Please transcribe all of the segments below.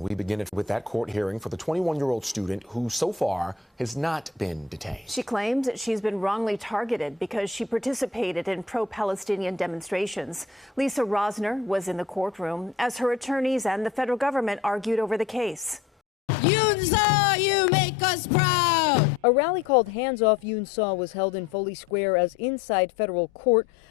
We begin it with that court hearing for the 21-year-old student who so far has not been detained. She claims she's been wrongly targeted because she participated in pro-Palestinian demonstrations. Lisa Rozner was in the courtroom as her attorneys and the federal government argued over the case. Yunseo, you make us proud! A rally called Hands Off Yunseo was held in Foley Square as inside federal court,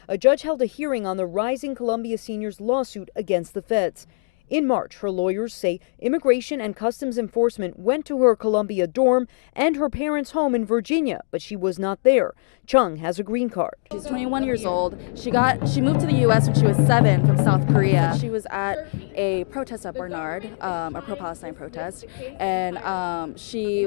a judge held a hearing on the Rising Columbia senior's lawsuit against the feds. In March, her lawyers say Immigration and Customs Enforcement went to her Columbia dorm and her parents' home in Virginia, but she was not there. Chung has a green card. She's 21 years old. She moved to the U.S. when she was 7 from South Korea. She was at a protest at Bernard, a pro-Palestinian protest, and she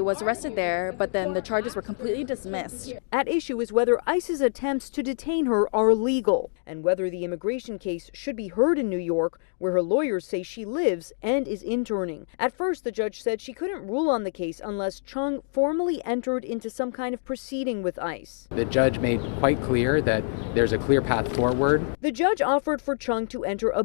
was arrested there, but then the charges were completely dismissed. At issue is whether ICE's attempts to detain her are legal and whether the immigration case should be heard in New York, where her lawyers say she lives and is interning. At first, the judge said she couldn't rule on the case unless Chung formally entered into some kind of proceeding with ICE. The judge made quite clear that there's a clear path forward. The judge offered for Chung to enter a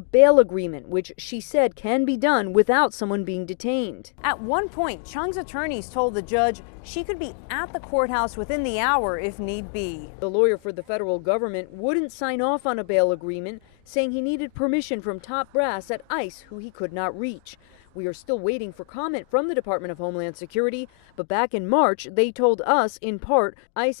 bail agreement, which she said can be done without someone being detained. At one point, Chung's attorneys told the judge she could be at the courthouse within the hour if need be. The lawyer for the federal government wouldn't sign off on a bail agreement, saying he needed permission from top brass at ICE, who he could not reach. We are still waiting for comment from the Department of Homeland Security, but back in March, they told us, in part, ICE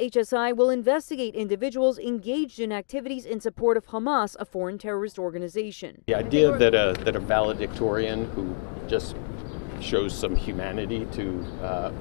HSI will investigate individuals engaged in activities in support of Hamas, a foreign terrorist organization. The idea that a valedictorian who just shows some humanity to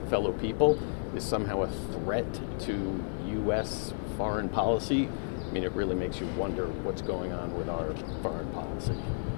fellow people is somehow a threat to U.S. foreign policy, I mean, it really makes you wonder what's going on with our foreign policy.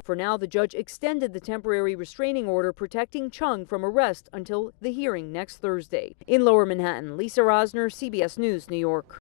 For now, the judge extended the temporary restraining order protecting Chung from arrest until the hearing next Thursday. In Lower Manhattan, Lisa Rozner, CBS News, New York.